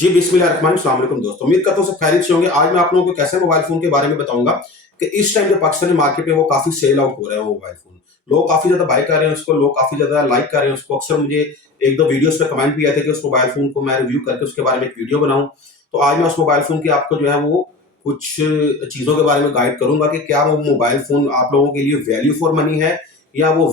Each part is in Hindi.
जी, बिस्मिल्लाहिर्रहमानिर्रहीम। अस्सलाम वालेकुम दोस्तों, उम्मीद करता हूँ सब खैरियत से होंगे। आज मैं आप लोगों को कैसे मोबाइल फ़ोन के बारे में बताऊँगा कि इस टाइम जो पाकिस्तानी मार्केट में वो काफ़ी सेल आउट हो रहे हैं वो मोबाइल फ़ोन। लोग काफ़ी ज़्यादा बाय कर रहे हैं उसको, लोग काफ़ी ज़्यादा लाइक कर रहे हैं उसको। अक्सर मुझे 1-2 वीडियोज़ पे कमेंट भी आए थे कि उस मोबाइल फ़ोन को मैं रिव्यू करके उसके बारे में एक वीडियो बनाऊँ। तो आज मैं उस मोबाइल फ़ोन की आपको जो है वो कुछ चीज़ों के बारे में गाइड करूँगा कि क्या वो मोबाइल फ़ोन आप लोगों के लिए वैल्यू फॉर मनी है या वो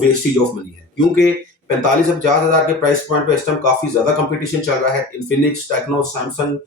वेस्टेज ऑफ मनी है। क्योंकि 45 से 50 हज़ार के प्राइस पॉइंट पे इस टाइम काफ़ी ज़्यादा कॉम्पिटिशन चल रहा है। Infinix, Tecno, Samsung,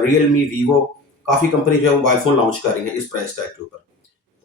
Realme, Vivo, काफ़ी कंपनी जो है मोबाइल फ़ोन लॉन्च कर रही है इस प्राइस टैग के ऊपर।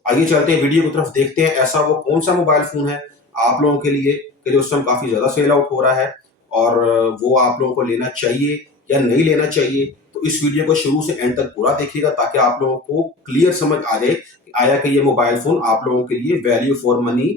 आइए चलते हैं वीडियो की तरफ, देखते हैं ऐसा वो कौन-सा मोबाइल फ़ोन है आप लोगों के लिए कि जो इस टाइम काफ़ी ज़्यादा सेल आउट हो रहा है और वो आप लोगों को लेना चाहिए या नहीं लेना चाहिए। तो इस वीडियो को शुरू से एंड तक पूरा देखिएगा ताकि आप लोगों को क्लियर समझ आ जाए कि आया कि ये मोबाइल फ़ोन आप लोगों के लिए वैल्यू फॉर मनी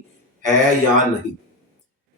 है या नहीं।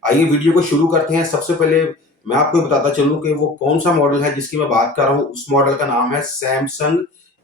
आइए वीडियो को शुरू करते हैं। सबसे पहले मैं आपको बताता चलूँ कि वो कौन-सा मॉडल है जिसकी मैं बात कर रहा हूँ। उस मॉडल का नाम है सैमसंग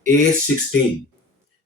A16।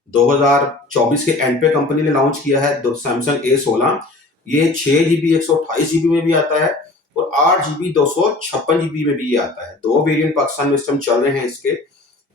2024 के एंड पे कंपनी ने लॉन्च किया है सैमसंग A16। ये 6 जीबी 128 जीबी में भी आता है और 8 जीबी 256 जीबी में भी ये आता है। दो वेरिएंट पाकिस्तान में इस टाइम चल रहे हैं इसके।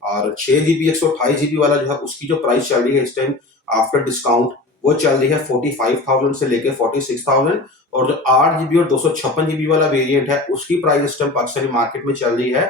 और 6 जीबी 128 जीबी वाला जो है उसकी जो प्राइस चल रही है इस टाइम आफ्टर डिस्काउंट वो चल रही है 45,000 से लेके 46,000। और जो 8 जीबी और 256 जीबी वाला वेरिएंट है उसकी प्राइस इस टाइम पाकिस्तानी मार्केट में चल रही है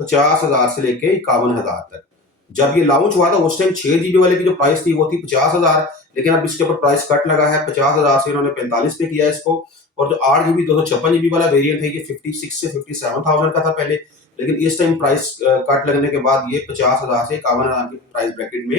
50,000 से लेके 51,000 तक। जब ये लॉन्च हुआ था उस टाइम 6 जीबी वाले की जो प्राइस थी वो थी 50,000, लेकिन अब इसके ऊपर प्राइस कट लगा है 50,000 से इन्होंने 45 पे किया इसको। और जो 8 जीबी 256 जीबी वाला वेरिएंट है ये 56 से 57,000 का था पहले, लेकिन इस टाइम प्राइस कट लगने के बाद ये 50,000 से 51,000 की प्राइस ब्रैकेट में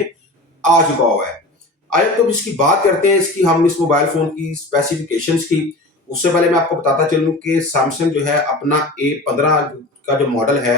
आ चुका हुआ है। आइए तो इसकी बात करते हैं इसकी हम इस मोबाइल फोन की स्पेसिफिकेशंस की। उससे पहले मैं आपको बताता चलूं कि सैमसंग जो है अपना A15 का जो मॉडल है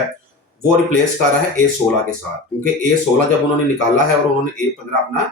वो रिप्लेस कर रहा है A16 के साथ, क्योंकि A16 जब उन्होंने निकाला है और उन्होंने A15 अपना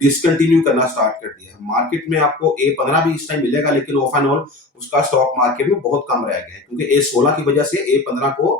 डिसकंटिन्यू करना स्टार्ट कर दिया है। मार्केट में आपको A15 भी इस टाइम मिलेगा, लेकिन ऑफ एंड ऑल उसका स्टॉक मार्केट में बहुत कम रह गया है क्योंकि A16 की वजह से A15 को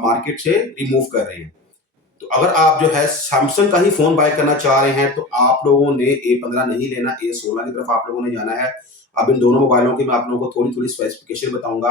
मार्केट से रिमूव कर रहे हैं। तो अगर आप जो है सैमसंग का ही फोन बाय करना चाह रहे हैं तो आप लोगों ने A15 नहीं लेना, A16 की तरफ आप लोगों ने जाना है। अब इन दोनों मोबाइलों की मैं आप लोगों को थोड़ी-थोड़ी स्पेसिफिकेशन बताऊंगा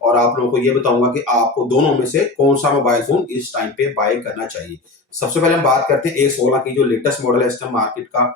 और आप लोगों को ये बताऊंगा कि आपको दोनों में से कौन सा मोबाइल फोन इस टाइम पे बाय करना चाहिए। सबसे पहले हम बात करते हैं A16 की जो लेटेस्ट मॉडल है इस टाइम मार्केट का।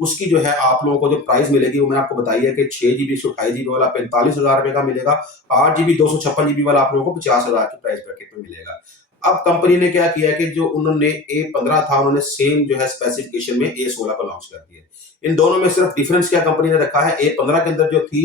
उसकी जो है आप लोगों को जो प्राइस मिलेगी वो मैंने आपको बताई है कि 6 जीबी 128 जीबी वाला 45,000 रुपए का मिलेगा। 8 जीबी 256 जीबी वाला आप लोगों को 50,000 की प्राइस ब्रैकेट में मिलेगा। अब कंपनी ने क्या किया कि जो उन्होंने A15 था उन्होंने सेम जो है स्पेसिफिकेशन में A16 को लॉन्च कर दिया। इन दोनों में सिर्फ डिफरेंस क्या कंपनी ने रखा है, A15 के अंदर जो थी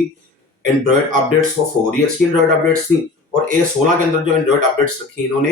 एंड्रॉइड अपडेट्स वो 4 ईयर्स की एंड्रॉइड अपडेट्स थी और A16 के अंदर जो एंड्रॉइड अपडेट्स रखी इन्होंने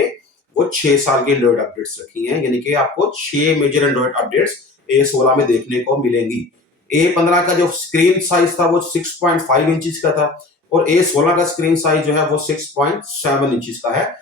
वो 6 साल की एंड्रॉइड अपडेट्स रखी हैं, यानी कि आपको 6 मेजर एंड्रॉइड अपडेट्स A16 में देखने को मिलेंगी। A15 का जो स्क्रीन साइज था वो 6.5 इंचेस का था और A16 का स्क्रीन साइज जो है वो 6.7 इंचेस का है।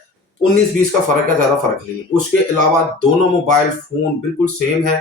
19-20 का फर्क है, ज्यादा फर्क नहीं है। उसके अलावा दोनों मोबाइल फोन बिल्कुल सेम है,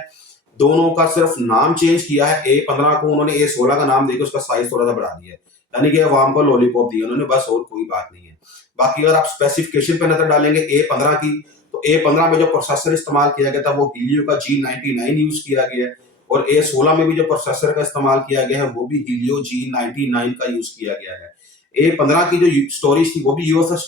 दोनों का सिर्फ नाम चेंज किया है। A15 को उन्होंने A16 का नाम देकर उसका साइज थोड़ा सा बढ़ा दिया है, यानी कि अवाम को लॉलीपॉप दिया उन्होंने, बस और कोई बात नहीं है। बाकी अगर आप स्पेसिफिकेशन पे नजर डालेंगे A15 की, तो A15 में जो प्रोसेसर इस्तेमाल किया गया था वो हीलियो का G99 यूज किया गया है और A16 में भी जो प्रोसेसर का इस्तेमाल किया गया है वो भी हीलियो G99 का यूज किया गया है। A15 की जो स्टोरेज थी वो भी UFS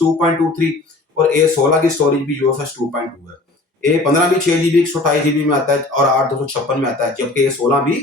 2.23 और A16 की स्टोरेज भी UFS 2.2 है। A15 भी 6 जीबी 128 जीबी में आता है और 8 256 में आता है, जबकि A16 भी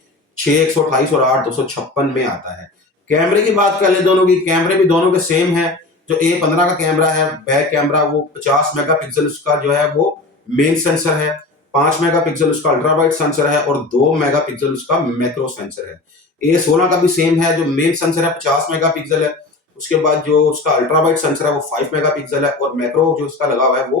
6 128 और 8 256 में आता है। कैमरे की बात कर ले दोनों की, कैमरे भी दोनों के सेम है। जो A15 का कैमरा है बैक कैमरा वो 50 मेगापिक्सल उसका जो है वो मेन सेंसर है, 5 मेगापिक्सल उसका अल्ट्रा वाइड सेंसर है और 2 मेगापिक्सल उसका मैक्रो सेंसर है। A16 का भी सेम है, जो मेन सेंसर है 50 मेगापिक्सल है, उसके बाद जो उसका अल्ट्रा वाइड सेंसर है वो 5 मेगापिक्सल है और मैक्रो जो उसका लगा हुआ है वो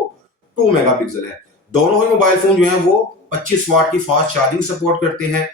2 मेगापिक्सल है। दोनों ही मोबाइल फोन जो है वो 25 वाट की फास्ट चार्जिंग सपोर्ट करते हैं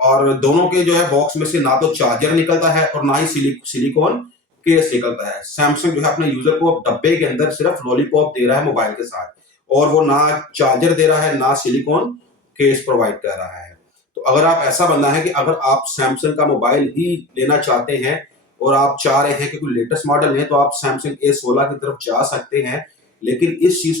और दोनों के जो है बॉक्स में से ना तो चार्जर निकलता है और ना ही सिलिकॉन केस निकलता है। सैमसंग जो है अपने यूजर को डब्बे के अंदर सिर्फ लॉलीपॉप दे रहा है मोबाइल के साथ और वो ना चार्जर दे रहा है ना सिलिकॉन केस प्रोवाइड कर रहा है। तो अगर आप ऐसा बंदा है कि अगर आप सैमसंग का मोबाइल ही लेना चाहते हैं और आप चाह रहे हैं कि कोई लेटेस्ट मॉडल है तो आप सैमसंग A16 की तरफ जा सकते हैं, लेकिन इस चीज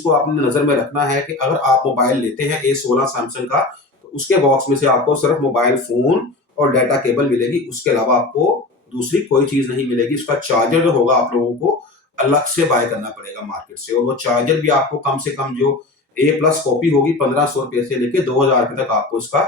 को आपने नजर में रखना है कि अगर आप मोबाइल लेते हैं A16 सैमसंग का तो उसके बॉक्स में से आपको सिर्फ मोबाइल फोन और डाटा केबल मिलेगी, उसके अलावा आपको दूसरी कोई चीज नहीं मिलेगी। उसका चार्जर जो होगा आप लोगों को अलग से बाय करना पड़ेगा मार्केट से, और वो चार्जर भी आपको कम से कम जो A+ कॉपी होगी 1500 रुपये से लेके 2000 रुपये तक आपको इसका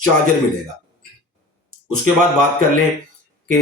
चार्जर मिलेगा। उसके बाद बात कर लें कि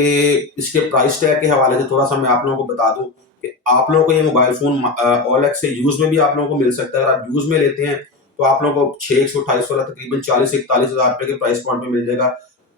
इसके प्राइस टैग के हवाले से थोड़ा सा मैं आप लोगों को बता दूं कि आप लोगों को ये मोबाइल फोन OLX से यूज में भी आप लोगों को मिल सकता है। अगर आप यूज में लेते हैं तो आप लोगों को 6 128 वाला तकरीबन 40 से 41 हज़ार रुपए के प्राइस पॉइंट में मिल जाएगा,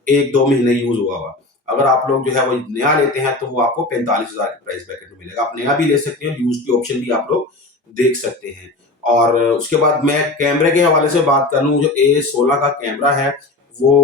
1 2 महीने यूज हुआ हुआ। अगर आप लोग जो है वो नया लेते हैं तो वो आपको 45 हज़ार के प्राइस ब्रैकेट में मिलेगा। आप नया भी ले सकते हैं, यूज की ऑप्शन भी आप लोग देख सकते हैं। और उसके बाद मैं कैमरे के हवाले से बात कर लूँ, जो A16 का कैमरा है वो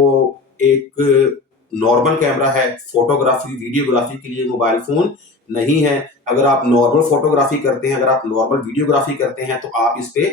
एक नॉर्मल कैमरा है, फोटोग्राफी वीडियोग्राफी के लिए मोबाइल फोन नहीं है। अगर आप नॉर्मल फोटोग्राफी करते हैं, अगर आप नॉर्मल वीडियोग्राफी करते हैं तो आप इस पे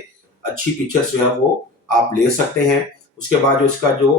अच्छी पिक्चर्स जो है वो आप ले सकते हैं। उसके बाद जो इसका जो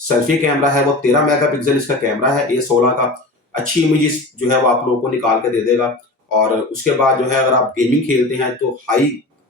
सेल्फी कैमरा है वो 13 मेगापिक्सल इसका कैमरा है A16 का, अच्छी इमेजेस जो है वो आप लोगों को निकाल के दे देगा। और उसके बाद जो है अगर आप गेमिंग खेलते हैं तो हाई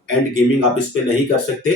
एंड गेमिंग आप इस पे नहीं कर सकते,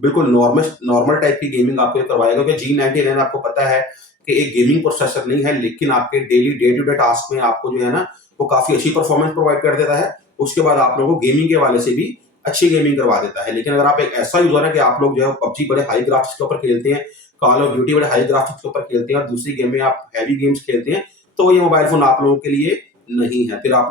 बिल्कुल नॉर्मल नॉर्मल टाइप की गेमिंग आपको करवाएगा, क्योंकि G99 आपको पता है कि एक गेमिंग प्रोसेसर नहीं है, लेकिन आपके daily day to day task में आपको जो है ना वो काफी अच्छी परफॉर्मेंस प्रोवाइड कर देता है। उसके बाद आप लोगों को गेमिंग के वाले से भी अच्छी गेमिंग करवा देता है। लेकिन अगर आप एक ऐसा यूजर है कि आप लोग जो है पबजी बड़े हाई ग्राफिक्स के ऊपर खेलते हैं, कॉल ऑफ ड्यूटी बड़े हाई ग्राफिक्स के ऊपर खेलते हैं और दूसरी गेम में आप हैवी गेम्स खेलते हैं, तो ये मोबाइल फोन आप लोगों के लिए नहीं है। फिर आप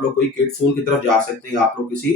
लोग कोई किड फोन की तरफ जा सकते हैं, आप लोग किसी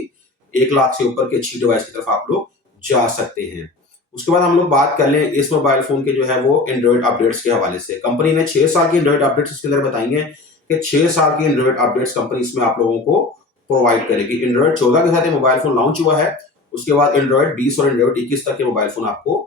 1 लाख से ऊपर की अच्छी डिवाइस की तरफ आप लोग जा सकते हैं। उसके बाद हम लोग बात कर लें इस मोबाइल फोन के जो है वो एंड्रॉइड अपडेट्स के हवाले से। कंपनी ने 6 साल की एंड्रॉइड अपडेट्स इसके अंदर बताई हैं कि 6 साल की एंड्रॉइड अपडेट्स कंपनी इसमें आप लोगों को प्रोवाइड करेगी। एंड्रॉइड 14 के साथ ये मोबाइल फोन लॉन्च हुआ है। उसके बाद एंड्रॉइड 20 और एंड्रॉइड 21 तक के मोबाइल फोन आपको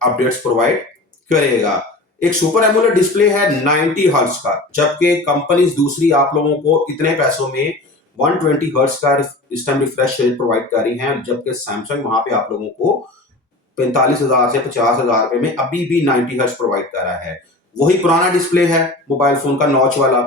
अपडेट्स प्रोवाइड करेगा। एक सुपर एमोलेड डिस्प्ले है 90 हर्ट्ज का, जबकि कंपनी दूसरी आप लोगों को इतने पैसों में 120 हर्ट्ज का इस टाइम रिफ्रेश रेट प्रोवाइड कर रही है, जबकि सैमसंग वहां पे आप लोगों को 45,000 से 50,000 रुपए में अभी भी 90 हर्ट्ज प्रोवाइड कर रहा है। वही पुराना डिस्प्ले है मोबाइल फोन का, नॉच वाला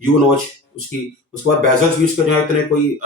यू नॉच उसकी। उसके बाद बेजल्स भी उसके जो है इतने कोई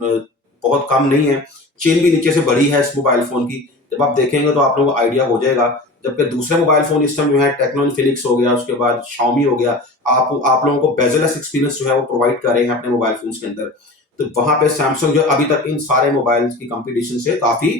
बहुत कम नहीं है, चेन भी नीचे से बड़ी है इस मोबाइल फोन की। जब आप देखेंगे तो आप लोगों को आइडिया हो जाएगा। जबकि दूसरे मोबाइल फोन इस टाइम जो है टेक्नो फिनिक्स हो गया, उसके बाद Xiaomi हो गया, आप लोगों को बेजलेस एक्सपीरियंस जो है वो प्रोवाइड कर रहे हैं अपने मोबाइल फोन के अंदर। तो वहां पे सैमसंग जो अभी तक इन सारे मोबाइल की कंपटीशन से काफी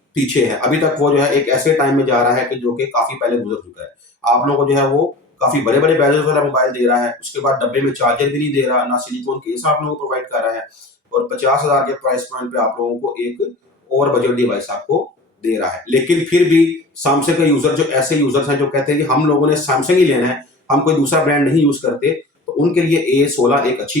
पीछे है। अभी तक वो जो है एक ऐसे टाइम में जा रहा है कि जो कि काफी पहले गुजर चुका है। आप लोगों को जो है वो काफी बड़े बड़े बेजल्स वाला मोबाइल दे रहा है, उसके बाद डब्बे में चार्जर भी नहीं दे रहा, ना सिलिकॉन केस आप लोगों को प्रोवाइड कर रहा है, और 50,000 के प्राइस पॉइंट पे आप लोगों को एक और बजट डिवाइस आपको दे रहा है। लेकिन फिर भी सैमसंग के यूजर, जो ऐसे यूजर्स हैं जो कहते हैं कि हम लोगों ने सैमसंग ही लेना है, हम कोई दूसरा ब्रांड नहीं यूज करते, तो उनके लिए A16 एक अच्छी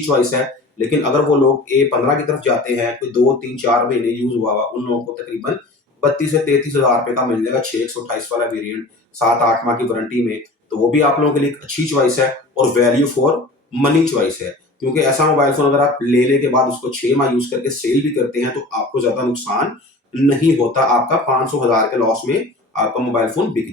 चॉइस है। लेकिन अगर वो लोग A15 की तरफ जाते हैं, कोई 2 3 4 महीने यूज हुआ हुआ, उन लोगों को तकरीबन 32 से 33,000 रुपए का मिल जाएगा 6 128 वाला वेरिएंट 7 8 माह की वारंटी में। तो वो भी आप लोगों के लिए एक अच्छी चॉइस है और वैल्यू फॉर मनी चॉइस है, क्योंकि ऐसा मोबाइल फोन अगर आप लेने के बाद उसको 6 माह यूज करके सेल भी करते हैं तो आपको ज्यादा नुकसान नहीं होता, आपका 500,000 के लॉस में आपका मोबाइल फोन बिक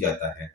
जाता है।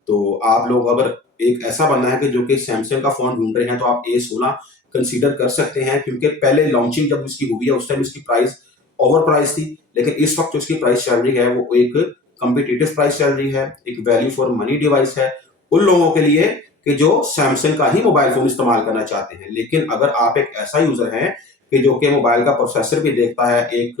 तो आप लोग अगर एक ऐसा बंदा है कि जो कि सैमसंग का फोन ढूंढ रहे हैं तो आप A16 कंसीडर कर सकते हैं, क्योंकि पहले लॉन्चिंग जब उसकी हुई है उस टाइम उसकी प्राइस ओवर प्राइस थी, लेकिन इस वक्त जो उसकी प्राइस चल रही है वो एक कम्पिटिटिव प्राइस चल रही है, एक वैल्यू फॉर मनी डिवाइस है उन लोगों के लिए कि जो सैमसंग का ही मोबाइल फोन इस्तेमाल करना चाहते हैं। लेकिन अगर आप एक ऐसा यूजर हैं कि जो कि मोबाइल का प्रोसेसर भी देखता है, एक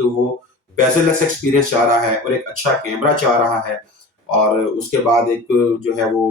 वो बेजललेस एक्सपीरियंस चाह रहा है और एक अच्छा कैमरा चाह रहा है, और उसके बाद एक जो है वो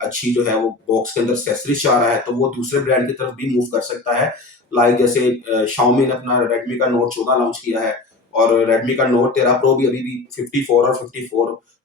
अच्छी जो है वो बॉक्स के अंदर एक्सेसरीज चाह रहा है, तो वो दूसरे ब्रांड की तरफ भी मूव कर सकता है। लाइक जैसे Xiaomi ने अपना Redmi का Note 14 लॉन्च किया है, और Redmi का Note 13 Pro भी अभी भी 54 और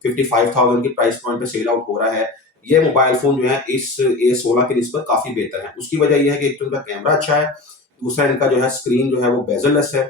55,000 के प्राइस पॉइंट पे सेल आउट हो रहा है। ये मोबाइल फोन जो है इस A16 की निस्बत काफी बेहतर है। उसकी वजह यह है कि एक तो इनका कैमरा अच्छा है, दूसरा इनका जो है स्क्रीन जो है वो बेजललेस है,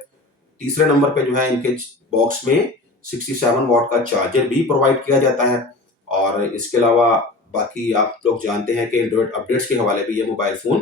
तीसरे नंबर पे जो है इनके बॉक्स में 67 वॉट का चार्जर भी प्रोवाइड किया जाता है। और इसके अलावा बाकी आप लोग जानते हैं कि एंड्रॉइड अपडेट्स के हवाले भी ये मोबाइल फोन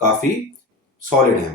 काफी सॉलिड है।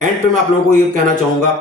एंड पे मैं आप लोगों को ये कहना चाहूंगा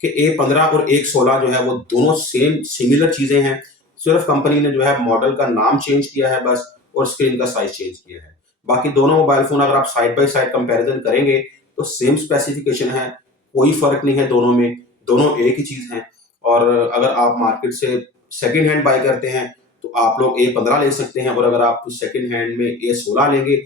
कि A15 और A16 जो है वो दोनों सेम सिमिलर चीजें हैं, सिर्फ कंपनी ने जो है मॉडल का नाम चेंज किया है बस, और स्क्रीन का साइज चेंज किया है। बाकी दोनों मोबाइल फोन अगर आप साइड बाय साइड कंपैरिजन करेंगे तो सेम स्पेसिफिकेशन है, कोई फर्क नहीं है दोनों में, दोनों एक ही चीज है। और अगर आप मार्केट से सेकंड हैंड बाय करते हैं तो आप लोग A15 ले सकते हैं, और अगर आप सेकंड हैंड में A16 लेंगे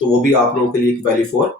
तो वो भी आप लोगों के लिए एक वैल्यू फॉर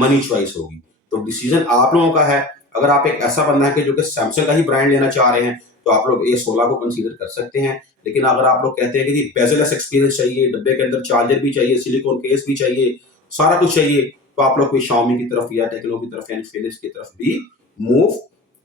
मनी चॉइस होगी। तो डिसीजन आप लोगों का है। अगर आप एक ऐसा बंदा है कि जो कि सैमसंग का ही ब्रांड लेना चाह रहे हैं, तो आप लोग A16 को कंसीडर कर सकते हैं। लेकिन अगर आप लोग कहते हैं कि जी बेजललेस एक्सपीरियंस चाहिए, डब्बे के अंदर चार्जर भी चाहिए, सिलिकॉन केस भी चाहिए, सारा कुछ चाहिए, तो आप लोग कोई Xiaomi की तरफ या टेक्नो की तरफ या फिलिप्स की तरफ भी मूव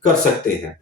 कर सकते हैं।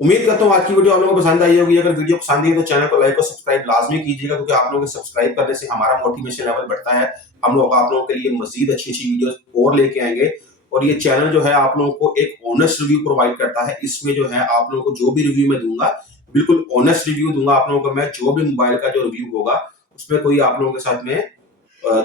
उम्मीद करता हूँ आज की वीडियो आप लोगों को पसंद आई होगी। अगर वीडियो पसंद आई है तो चैनल को लाइक और सब्सक्राइब लाजमी कीजिएगा, क्योंकि आप लोगों के सब्सक्राइब करने से हमारा मोटिवेशन लेवल बढ़ता है। हम लोग आप लोगों के लिए मजीद अच्छी अच्छी वीडियोस और लेके आएंगे। और ये चैनल जो है आप लोगों को एक ऑनेस्ट रिव्यू प्रोवाइड करता है। इसमें जो है आप लोगों को जो भी रिव्यू मैं दूंगा, बिल्कुल ऑनेस्ट रिव्यू दूंगा आप लोगों को। मैं जो भी मोबाइल का जो रिव्यू होगा उसमें कोई आप लोगों के साथ में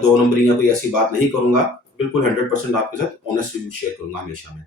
दो नंबरी या कोई ऐसी बात नहीं करूंगा। बिल्कुल 100% आपके साथ ऑनेस्ट रिव्यू शेयर करूंगा हमेशा मैं।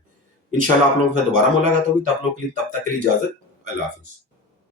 इंशाल्लाह आप लोगों के साथ दोबारा मुलाकात होगी। तब तक के लिए इजाजत। अल्लाह हाफिज।